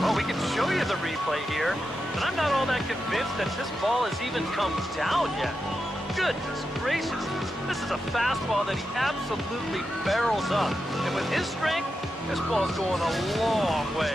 Well, we can show you the replay here, but I'm not all that convinced that this ball has even come down yet. Goodness gracious, this is a fastball that he absolutely barrels up. And with his strength, this ball's going a long way.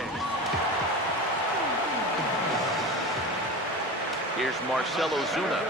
Here's Marcelo Zuna.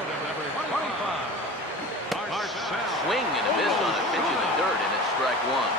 Swing and a miss on a pitch in the dirt, and it's strike one.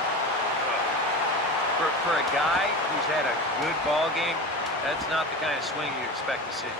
For a guy who's had a good ball game, that's not the kind of swing you expect to see.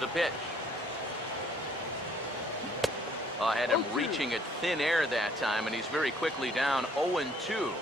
The pitch. Had him reaching at thin air that time, and he's very quickly down 0-2.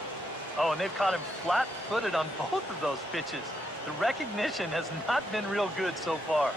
Oh, and they've caught him flat-footed on both of those pitches. The recognition has not been real good so far.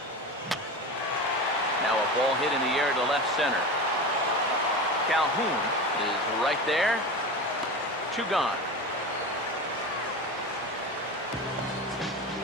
Now a ball hit in the air to left center. Calhoun is right there. 2 gone.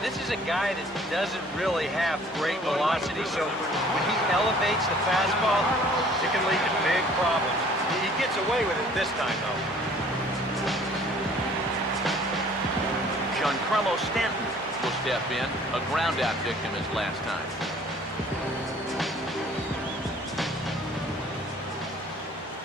This is a guy that doesn't really have great velocity, so when he elevates the fastball, it can lead to big problems. He gets away with it this time, though. Giancarlo Stanton will step in. A ground-out victim his last time.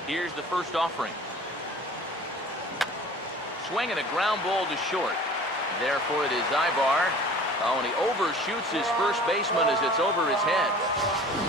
Here's the first offering. Swing and a ground ball to short. Therefore, it is Ibar. Oh, and he overshoots his first baseman as it's over his head.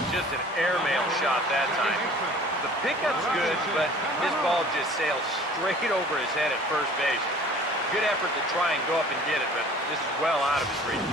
Just an airmail shot that time. The pickup's good, but his ball just sails straight over his head at first base. Good effort to try and go up and get it, but this is well out of his reach.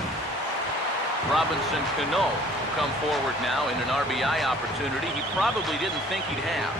Robinson Cano will come forward now in an RBI opportunity he probably didn't think he'd have.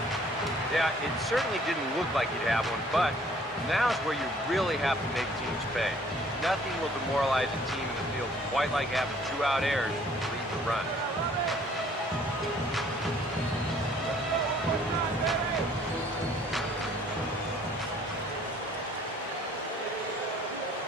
Yeah, it certainly didn't look like he'd have one, but now's where you really have to make teams pay. Nothing will demoralize a team in the field quite like having 2 out errors to lead the run.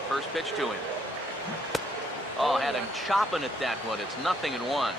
First pitch to him. Oh, had him chopping at that one. It's 0-1.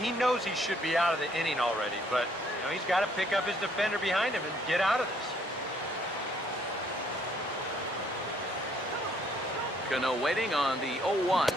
He knows he should be out of the inning already, but you know, he's got to pick up his defender behind him and get out of this. Cano waiting on the 0-1.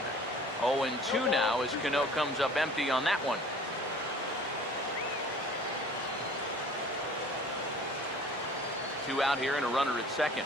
0-2 now as Cano comes up empty on that one. Two out here and a runner at second.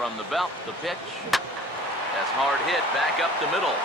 From the belt, the pitch. That's hard hit back up the middle.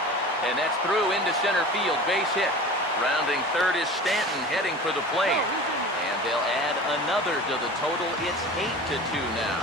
And that's through into center field. Base hit. Rounding third is Stanton heading for the plate. And they'll add another to the total. It's 8-2 now.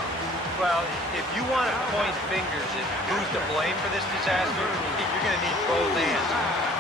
Well, if you want to point fingers at who's to blame for this disaster, you're going to need both hands.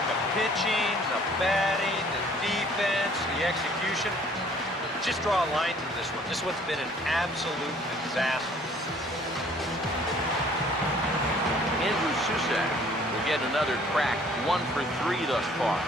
The pitching, the batting, the defense, the execution. Just draw a line through this one. This one's been an absolute disaster. Andrew Susak will get another crack. 1 for 3 thus far.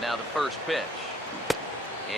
Now the first pitch.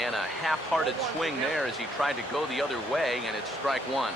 And a half-hearted swing there as he tried to go the other way, and it's strike one.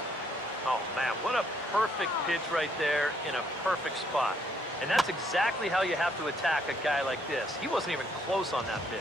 Oh, man, what a perfect pitch right there in a perfect spot. And that's exactly how you have to attack a guy like this. He wasn't even close on that pitch.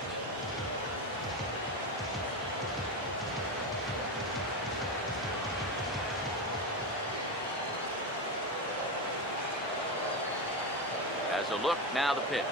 As a look, now the pitch.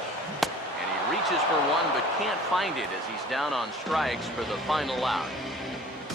And he reaches for one but can't find it as he's down on strikes for the final out.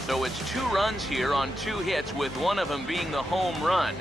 So it's 2 runs here on 2 hits, with one of them being the home run.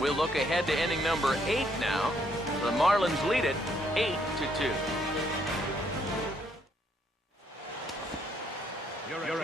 We'll look ahead to inning number 8 now. The Marlins lead it 8-2.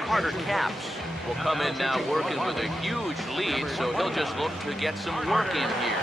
Carter Capps will come in now working with a huge lead, so he'll just look to get some work in here.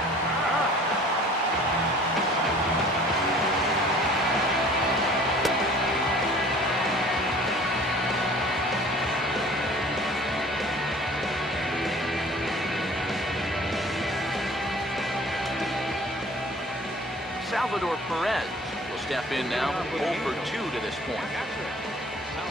Salvador Perez will step in now, 0 for 2 to this point.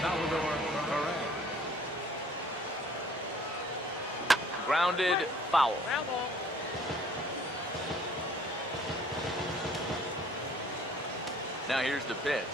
Salvador Perez. Grounded, foul. Now here's the pitch.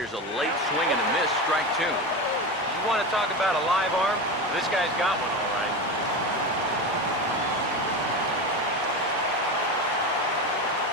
here's a late swing and a miss, strike two. You want to talk about a live arm? This guy's got one, all right.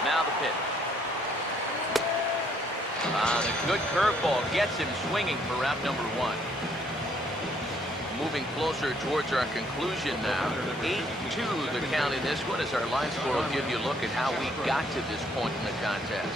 Now the pitch. The good curveball gets him swinging for out number one. Moving closer towards our conclusion now. 8-2 the count in this one, as our line score will give you a look at how we got to this point in the contest.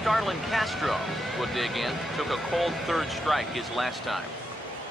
Starlin Castro will dig in. Took a cold third strike his last time.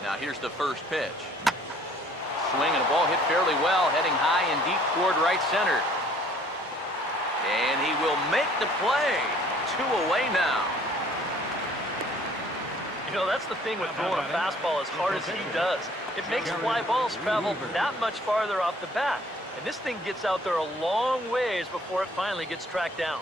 Now here's the first pitch. Swing and a ball hit fairly well, heading high and deep toward right center. And he will make the play. 2 away now. You know, that's the thing with throwing a fastball as hard as he does. It makes fly balls travel that much farther off the bat. And this thing gets out there a long ways before it finally gets tracked down.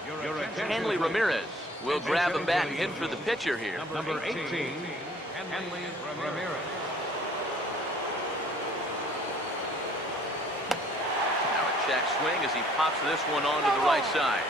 Hanley Ramirez will grab a bat and hit for the pitcher here. Number 18, Hanley Ramirez. Check swing as he pops this one onto the right side.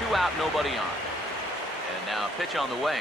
2 out, nobody on. And now a pitch on the way.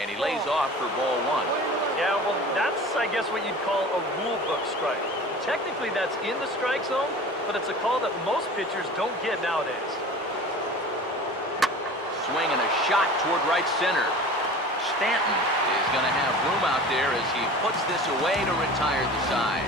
And he lays off for ball 1. Yeah, well, that's, I guess, what you'd call a rule book strike. Technically, that's in the strike zone, but it's a call that most pitchers don't get nowadays. Swing and a shot toward right center. Stanton is going to have room out there as he puts this away to retire the side.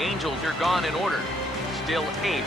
Angels are gone in order. Still 8-2.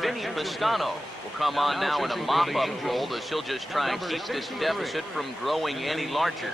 Vinny Pistano will come on now in a mop-up role as he'll just try and keep this deficit from growing any larger.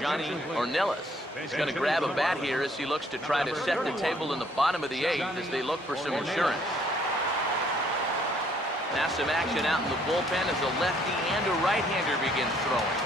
Johnny Ornelas is going to grab a bat here as he looks to try to set the table in the bottom of the 8th as they look for some insurance. Now some action out in the bullpen as a lefty and a right-hander begin throwing.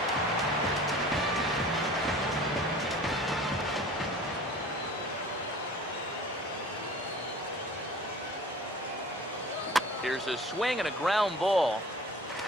Here's a swing and a ground ball,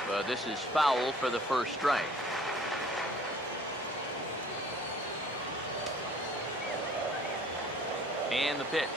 but this is foul for the first strike. And the pitch.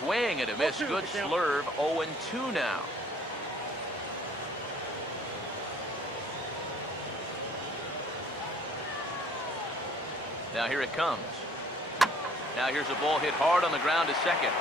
Swing and a miss. Good slurve. 0-2 now. Now here it comes. Now here's a ball hit hard on the ground to second.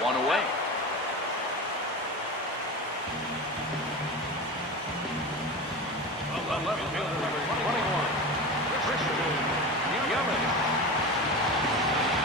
1 away.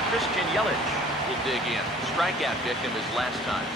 Christian Yelich will dig in. Strikeout victim his last time.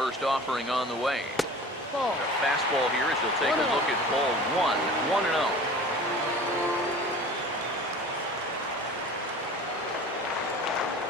First offering on the way. A fastball here as he'll take a look at ball 1. 1-0.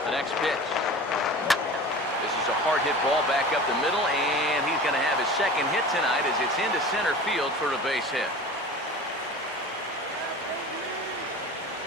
The next pitch. This is a hard hit ball back up the middle, and he's going to have his second hit tonight as it's into center field for a base hit.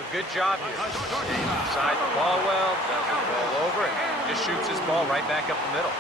Good job here. Side the ball well, doesn't roll over, and just shoots his ball right back up the middle.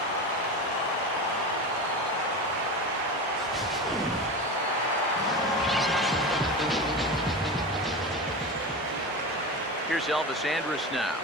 Here's Elvis Andrus now.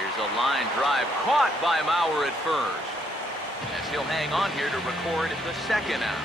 Here's a line drive caught by Mauer at first, as he'll hang on here to record the second out.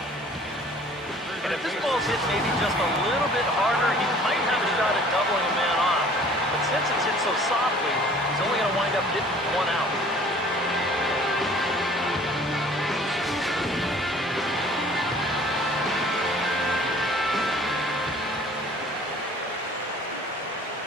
And if this ball's hit maybe just a little bit harder, he might have a shot at doubling a man off. But since it's hit so softly, he's only going to wind up getting 1 out.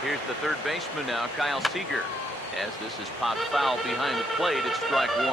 Here's the third baseman now, Kyle Seager. As this is popped foul behind the plate, it's strike 1.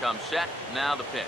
Comes set, now the pitch.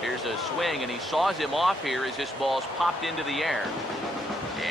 Here's a swing, and he saws him off here as this ball's popped into the air.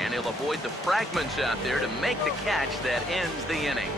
And he'll avoid the fragments out there to make the catch that ends the inning.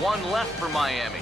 1 left for Miami.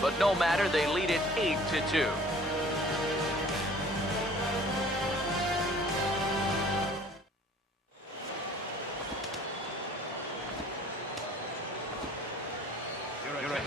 But no matter, they lead it 8-2.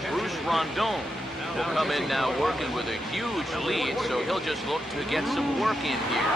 Bruce Rondon will come in now working with a huge lead, so he'll just look to get some work in here.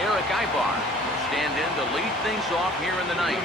Eric Ibar will stand in to lead things off here in the ninth.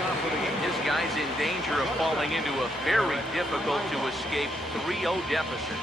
His guy's in danger of falling into a very difficult to escape 3-0 deficit.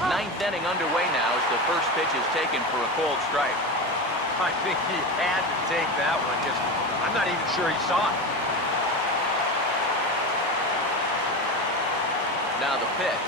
Ninth inning underway now as the first pitch is taken for a cold strike. I think he had to take that one because I'm not even sure he saw it. Now the pitch.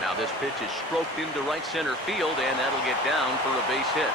Now this pitch is stroked into right center field, and that'll get down for a base hit.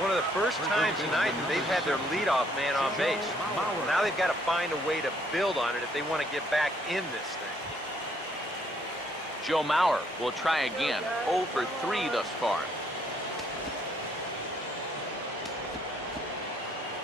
One of the first times tonight that they've had their leadoff man on base. Now they've got to find a way to build on it if they want to get back in this thing. Joe Mauer will try again. 0 for 3 thus far.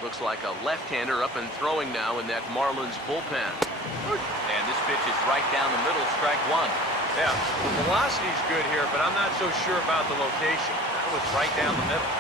Looks like a left-hander up and throwing now in that Marlins bullpen. And this pitch is right down the middle, strike one. Yeah, the velocity's good here, but I'm not so sure about the location. That was right down the middle.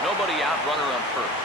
Nobody out, runner on first.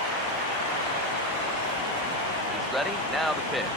He's ready, now the pitch.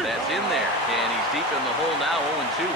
That's in there, and he's deep in the hole now, 0-2.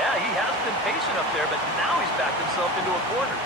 Yeah, he has been patient up there, but now he's backed himself into a corner.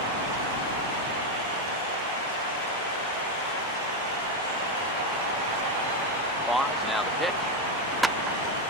Pause, now the pitch.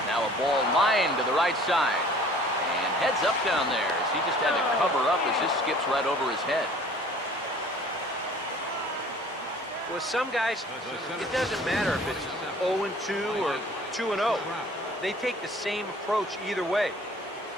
Now a ball lined to the right side. And heads up down there as he just had to cover up as this skips right over his head. With some guys, it doesn't matter if it's 0-2 or 2-0. They take the same approach either way.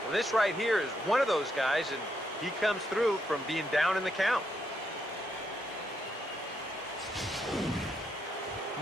Well, this right here is one of those guys, and he comes through from being down in the count.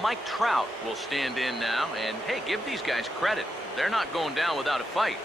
Mike Trout will stand in now, and hey, give these guys credit. They're not going down without a fight.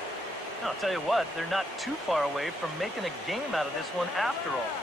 I'll tell you what, they're not too far away from making a game out of this one after all.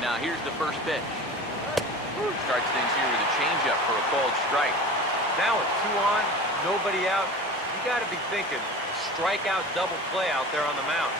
Now here's the first pitch. Starts things here with a changeup for a called strike. Now with 2 on, nobody out, you got to be thinking strikeout double play out there on the mound.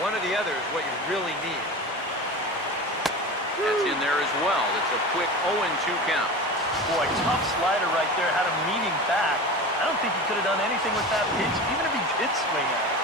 One or the other is what you really need. That's in there as well. It's a quick 0-2 count. Boy, tough slider right there. Had him leaning back. I don't think he could have done anything with that pitch, even if he did swing at it.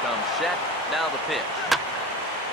Comes set. Now the pitch.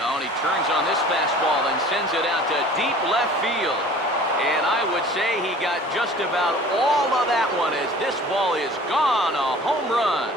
Oh, and he turns on this fastball and sends it out to deep left field. And I would say he got just about all of that one as this ball is gone. A home run.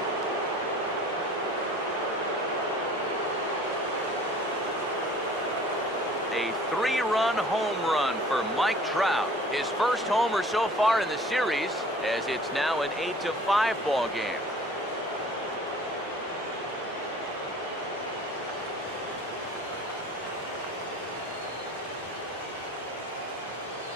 A 3-run home run for Mike Trout. His first homer so far in the series, as it's now an 8-5 ball game.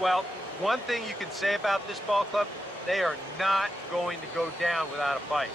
Well, one thing you can say about this ball club, they are not going to go down without a fight.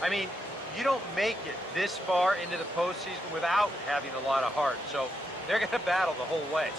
I mean, you don't make it this far into the postseason without having a lot of heart, so they're going to battle the whole way.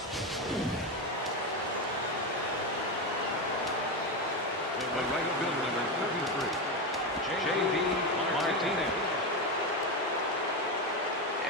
The right fielder, number 33, J.D. Martinez.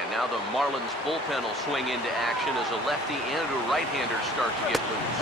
And now the Marlins bullpen will swing into action as a lefty and a right-hander start to get loose.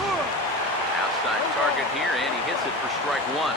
Outside target here, and he hits it for strike one.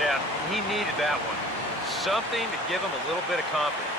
Yeah, he needed that one. Something to give him a little bit of confidence.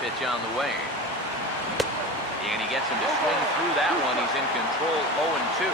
Pitch on the way. And he gets him to swing through that one. He's in control, 0-2.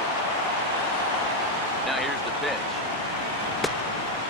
Now here's the pitch.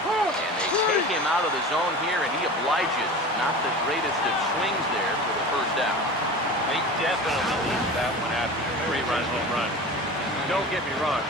And they take him out of the zone here, and he obliges. Not the greatest of swings there for the first out. They definitely needed that one after the 3-run home run. Don't get me wrong.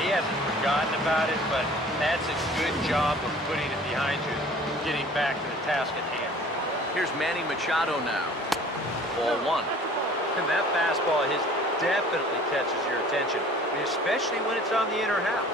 He hasn't forgotten about it, but that's a good job of putting it behind you, getting back to the task at hand. Here's Manny Machado now. Ball one. And that fastball of his definitely catches your attention, especially when it's on the inner half.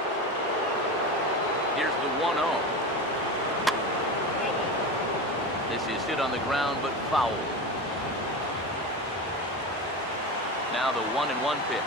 Here's the 1-0. This is hit on the ground, but foul. Now the 1-1 pitch.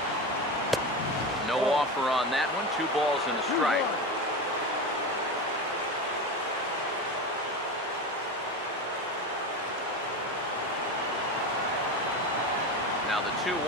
No offer on that one. 2 balls and a strike. Now the 2-1.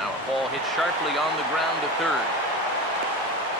Now a ball hit sharply on the ground to third.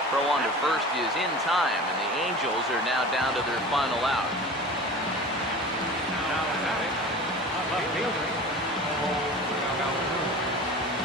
Throw on to first is in time, and the Angels are now down to their final out.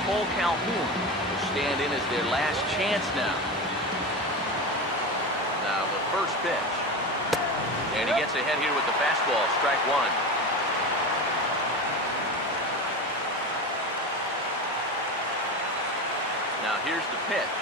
Cole Calhoun will stand in as their last chance now. Now the first pitch. And he gets ahead here with the fastball, strike one. Now here's the pitch.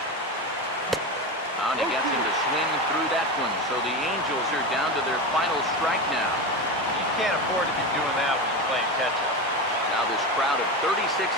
And he gets him to swing through that one, so the Angels are down to their final strike now. You can't afford to be doing that when you're playing catch-up. Now this crowd of 36,000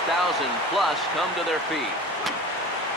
plus come to their feet.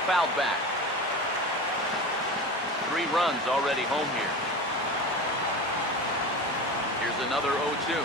Fouled back. 3 runs already home here. Here's another 0-2.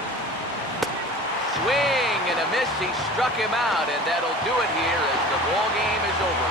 Swing and a miss. He struck him out, and that'll do it here as the ball game is over.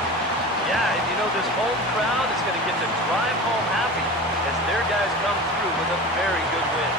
Yeah, and you know, this home crowd is going to get to drive home happy as their guys come through with a very good win.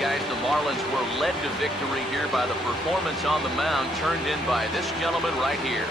Guys, the Marlins were led to victory here by the performance on the mound turned in by this gentleman right here,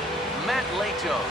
Matt Latos.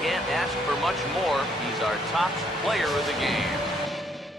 Can't ask for much more. He's our top player of the game.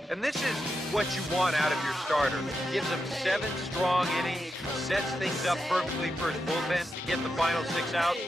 And this is what you want out of your starter. Gives him 7 strong innings, sets things up perfectly for his bullpen to get the final 6 outs.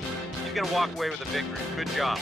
He's going to walk away with a victory. Good job.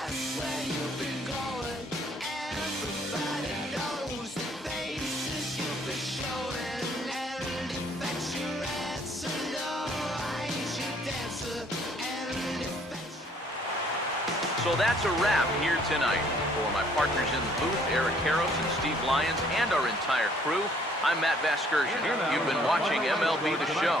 So that's a wrap here tonight. For my partners in the booth, Eric Karros and Steve Lyons, and our entire crew, I'm Matt Vasgersian. You've been watching MLB The Show.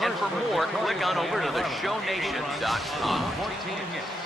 And for more, click on over to theshownation.com.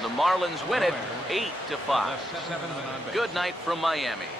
The Marlins win it 8-5. Good night from Miami.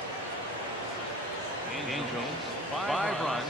Angels, 5 runs,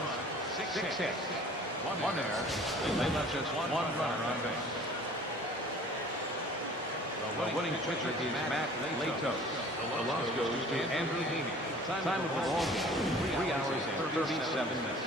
6 hits, 1 error. They left just 1 runner on base. The winning pitcher is Matt Latos. The loss goes to Andrew Heaney. Time of the ball game, 3 hours and 37 minutes.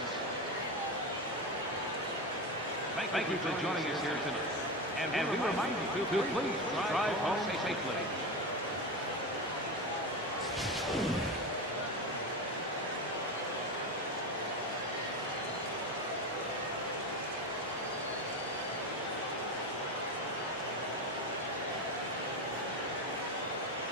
Thank you for joining us here tonight. And we remind you to please drive home safely.